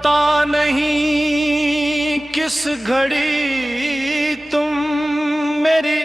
पता नहीं किस घड़ी तुम मेरी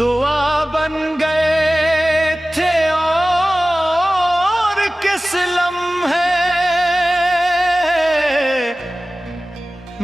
दुआ बन गए थे और किस लम्हे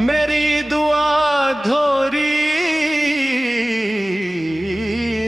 मेरी दुआ अधूरी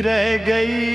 रह गई।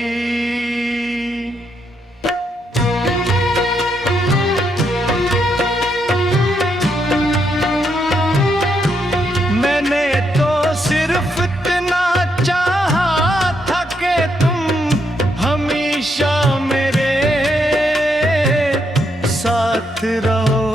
मैंने तो सिर्फ इतना चाहा था कि तुम हमेशा मेरे साथ रहो,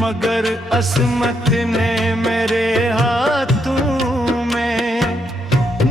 मगर अस्मत ने मेरे हाथों में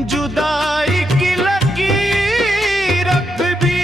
जुदाई की लकीर रख दी।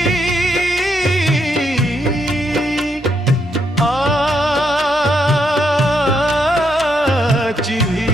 आज भी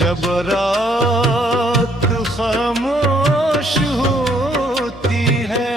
जब रात खामोश होती है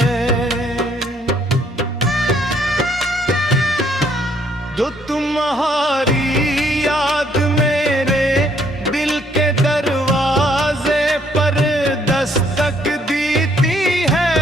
जो तुम्हारी याद मेरे दिल के दरवाजे पर दस्तक देती है।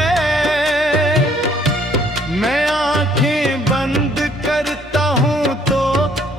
मैं आंखें बंद करता हूं तो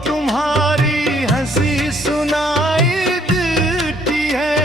तुम्हारी हंसी सुनाई देती है।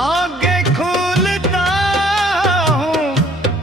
आगे खोलता हूं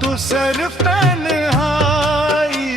तो सिर्फ तन्हाई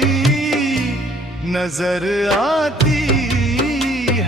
नजर आती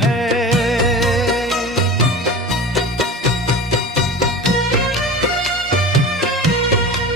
है।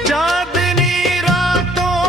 चांदनी रातों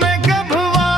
में गभवा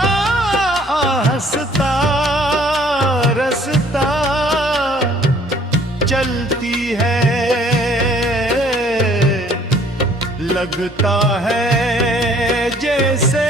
हंसता रसता चलती है। लगता है जैसे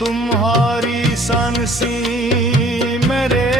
तुम्हारी सांसें मेरे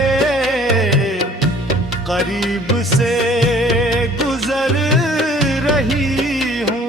करीब से गुजर रही हूँ।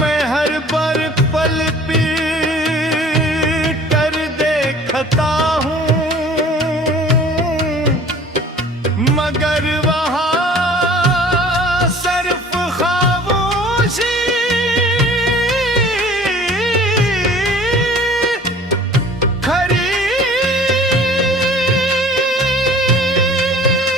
मैं हर पल पीट कर देखता हूँ, मगर वहाँ सिर्फ खामोशी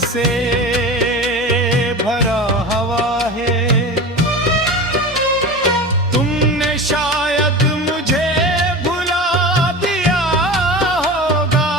से भरा हवा है। तुमने शायद मुझे भुला दिया होगा,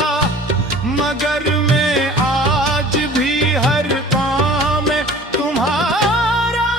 मगर मैं आज भी हर काम में तुम्हारा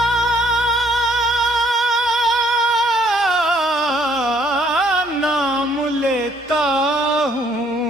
नाम लेता हूँ।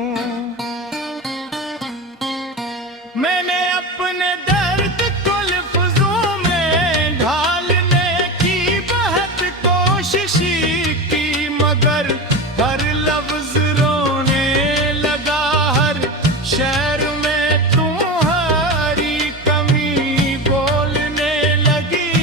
मैंने अपने दर्द को लफ्ज़ों में ढालने की बहुत कोशिश की, मगर हर लफ्ज़ रोने लगा। हर शेर में तुम्हारी कमी बोलने लगी,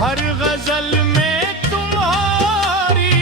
हर गज़ल में तुम्हारी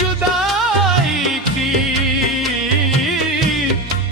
जुदाई की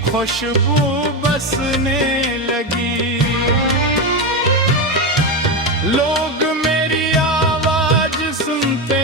खुशबू बसने लगी। लोग मेरी आवाज सुनते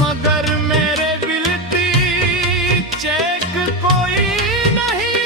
मगर मेरे बिलती चैक कोई नहीं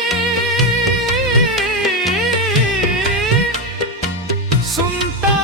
सुनता।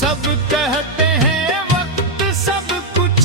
सब कहते हैं वक्त सब कुछ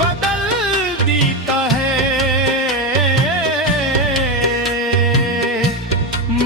बदल देता है,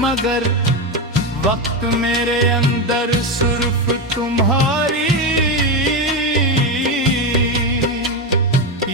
मगर वक्त मेरे अंदर सिर्फ तुम्हारी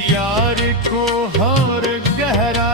यार को और गहरा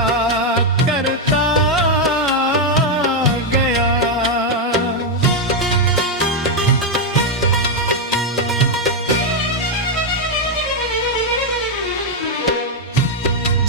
करता गया।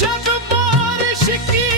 जब बारिश की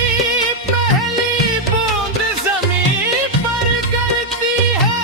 पहली बूंद जमीन पर गिरती है,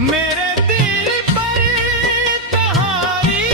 मेरे दिल पर तुम्हारी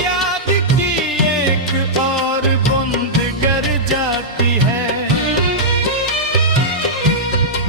याद की एक और बूंद गिर जाती है।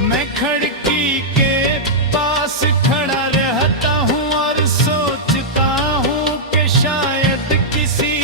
मैं खिड़की के पास खड़ा रहता हूँ और सोचता हूँ कि शायद किसी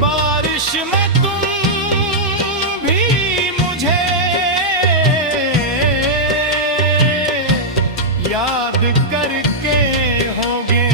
बारिश में तुम भी मुझे याद करके होगे।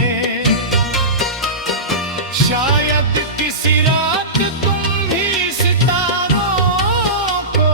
शायद किसी रात तुम भी सितारों को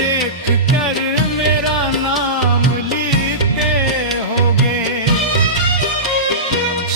देख कर मेरा नाम लेते होगे।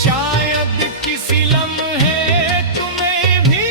शायद किसी लम्हे तुम्हें भी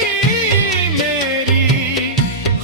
मेरी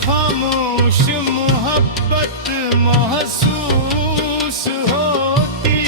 खामोश मोहब्बत महसूस होती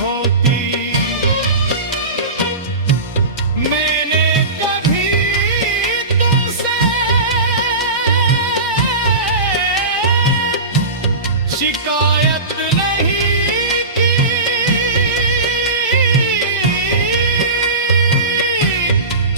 होती। मैंने कभी तुमसे शिकायत नहीं की,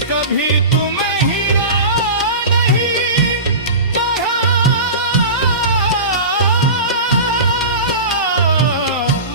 कभी तुम्हें हीरा नहीं बढ़ा।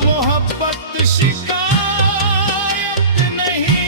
मोहब्बत शिकायत नहीं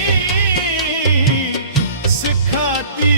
सिखाती,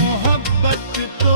मोहब्बत तो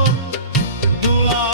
दुआ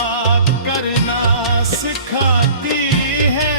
करना सिखाती है।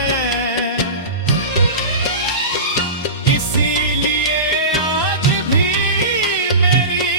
इसीलिए आज भी मेरी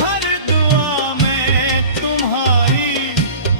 हर दुआ में तुम्हारी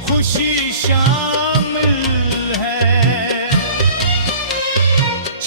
खुशी शामिल है।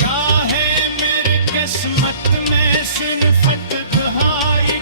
चाहे मेरे किस्मत में सिर्फ तन्हाई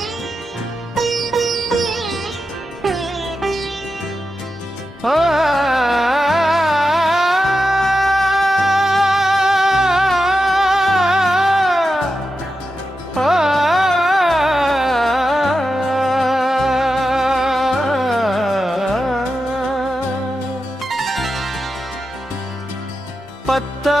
पता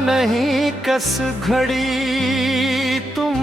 नहीं कस घड़ी तुम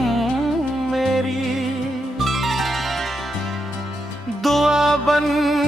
मेरी दुआ बन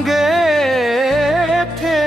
गए थे,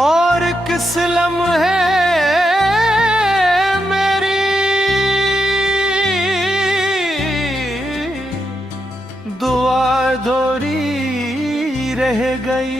और किस लम्हे मेरी दुआ अधूरी रह गई।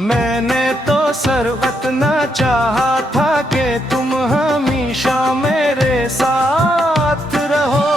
मैंने तो सरवत ना चाहा था कि तुम हमेशा मेरे साथ रहो,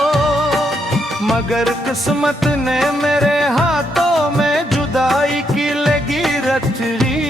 मगर किस्मत ने मेरे हाथों में जुदाई की लगी रचरी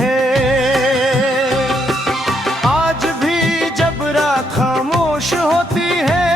है। आज भी जब रात खामोश होती है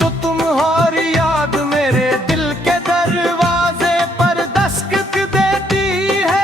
तो तुम्हारी याद मेरे दिल के दरवाजे पर दस्तक देती है।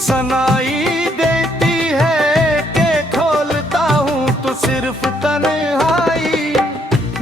सनाई देती है कि खोलता हूँ तो सिर्फ तन्हाई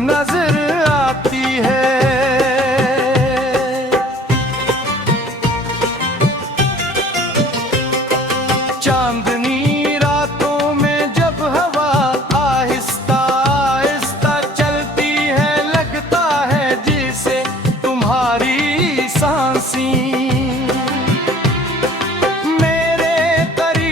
नजर आती है। चांदनी रातों में जब हवा आहिस्ता आहिस्ता चलती है, लगता है जिसे तुम्हारी सांसी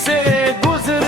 से गुजर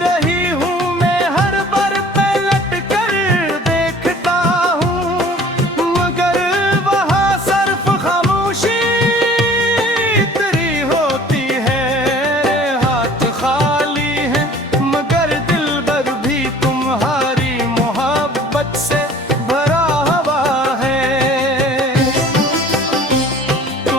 रही हूँ मैं, हर बार पे लटक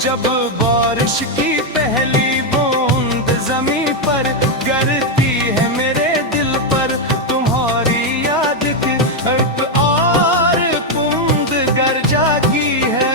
जब बारिश की पहली बूंद जमी पर गिरती है मेरे दिल पर, तुम्हारी याद की एक और बूंद गर जागी है।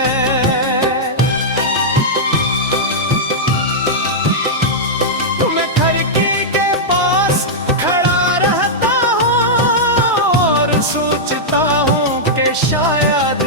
मैं खिड़की के पास खड़ा रहता हूँ और सोचता हूँ कि शायद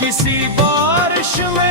किसी बारिश में